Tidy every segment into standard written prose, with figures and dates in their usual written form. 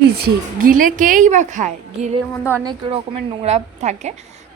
বুঝছি, গিলে কেই বা খায়? গিলের মধ্যে অনেক রকমের নোংরা থাকে,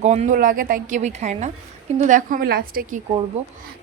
গন্ধ লাগে, তাই কেউই খায় না। কিন্তু দেখো আমি লাস্টে কি করব।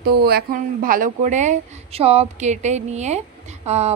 তো এখন ভালো করে সব কেটে নিয়ে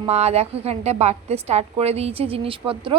মা দেখো এখানটায় বাটতে স্টার্ট করে দিয়েছে জিনিসপত্র।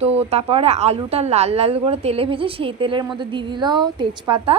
তো তারপরে আলুটা লাল লাল করে তেলে ভেজে সেই তেলের মধ্যে দিয়ে দিল তেজপাতা,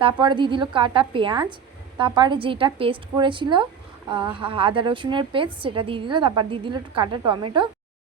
তারপরে দিয়ে দিল কাটা পেঁয়াজ, তারপরে যেটা পেস্ট করেছিল আদা রসুনের পেস্ট সেটা দিয়ে দিল, তারপর দিয়ে দিল কাটা টমেটো।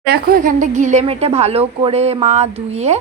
দেখো এখানটা গিলে মেটে ভালো করে মা ধুয়ে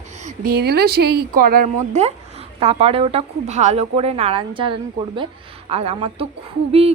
দিয়ে দিল সেই কড়ার মধ্যে। তারপরে ওটা খুব ভালো করে নাড়ান চাড়ান করবে। আর আমার তো খুবই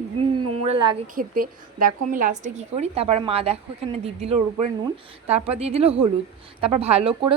নোংরা লাগে খেতে। দেখো আমি লাস্টে কী করি, তারপর মা দেখো এখানে দিয়ে দিল ওর উপরে নুন, তারপর দিয়ে দিল হলুদ, তারপর ভালো করে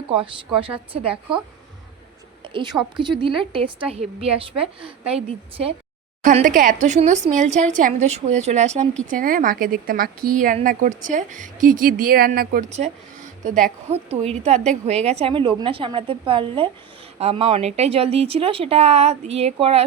কষাচ্ছে। দেখো এই সব কিছু দিলে টেস্টটা হেভি আসবে, তাই দিচ্ছে। ওখান থেকে এত সুন্দর স্মেল ছাড়ছে, আমি তো সোজা চলে আসলাম কিচেনে মাকে দেখতে, মা কী রান্না করছে, কী কী দিয়ে রান্না করছে। তো দেখো তৈরি তো অর্ধেক হয়ে গেছে, আমি লোভ না সামলাতে পারলে মা অনেকটাই জল দিয়েছিল, সেটা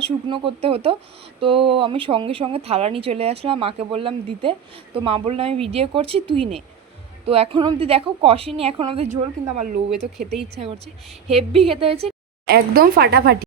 শুকনো করতে হতো। তো আমি সঙ্গে সঙ্গে থালা নিয়ে চলে আসলাম, মাকে বললাম দিতে। তো মা বললো আমি ভিডিও করছি তুই নে। তো এখন অবধি দেখো কষেনি, এখন অবধি ঝোল, কিন্তু আমার লোভে তো খেতে ইচ্ছা করছে, হেভি খেতে হয়েছে, একদম ফাটাফাটি।